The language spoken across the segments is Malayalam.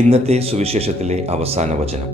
ഇന്നത്തെ സുവിശേഷത്തിലെ അവസാന വചനം.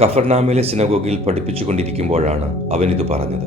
കഫർനാമിലെ സിനഗോഗിൽ പഠിപ്പിച്ചുകൊണ്ടിരിക്കുമ്പോഴാണ് അവനിത് പറഞ്ഞത്.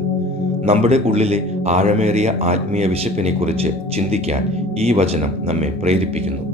നമ്മുടെ ഉള്ളിലെ ആഴമേറിയ ആത്മീയ വിശപ്പിനെക്കുറിച്ച് ചിന്തിക്കാൻ ഈ വചനം നമ്മെ പ്രേരിപ്പിക്കുന്നു.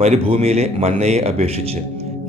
മരുഭൂമിയിലെ മന്നയെ അപേക്ഷിച്ച്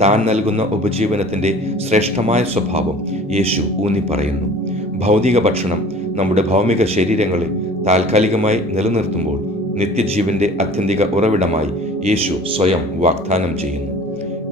താൻ നൽകുന്ന ഉപജീവനത്തിൻ്റെ ശ്രേഷ്ഠമായ സ്വഭാവം യേശു ഊന്നിപ്പറയുന്നു. ഭൗതിക ഭക്ഷണം നമ്മുടെ ഭൗമിക ശരീരങ്ങളെ താൽക്കാലികമായി നിലനിർത്തുമ്പോൾ നിത്യജീവന്റെ ആത്യന്തിക ഉറവിടമായി യേശു സ്വയം വാഗ്ദാനം ചെയ്യുന്നു.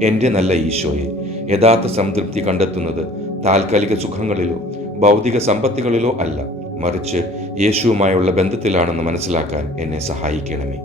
എൻ്റെ നല്ല ഈശോയെ, യഥാർത്ഥ സംതൃപ്തി കണ്ടെത്തുന്നത് താൽക്കാലിക സുഖങ്ങളിലോ ഭൗതിക സമ്പത്തുകളിലോ അല്ല, മറിച്ച് യേശുവുമായുള്ള ബന്ധത്തിലാണെന്ന് മനസ്സിലാക്കാൻ എന്നെ സഹായിക്കണമേ.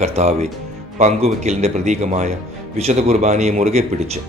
കർത്താവെ, പങ്കുവെക്കലിൻ്റെ പ്രതീകമായ വിശുദ്ധ കുർബാനയെ മുറുകെ പിടിച്ച്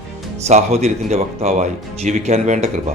സാഹോദര്യത്തിൻ്റെ വക്താവായി ജീവിക്കാൻ വേണ്ട കൃപ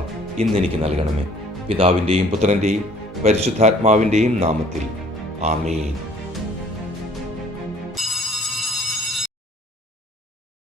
ഇന്നെനിക്ക് നൽകണമേ. പിതാവിൻ്റെയും പുത്രൻ്റെയും പരിശുദ്ധാത്മാവിൻ്റെയും നാമത്തിൽ ആമേൻ.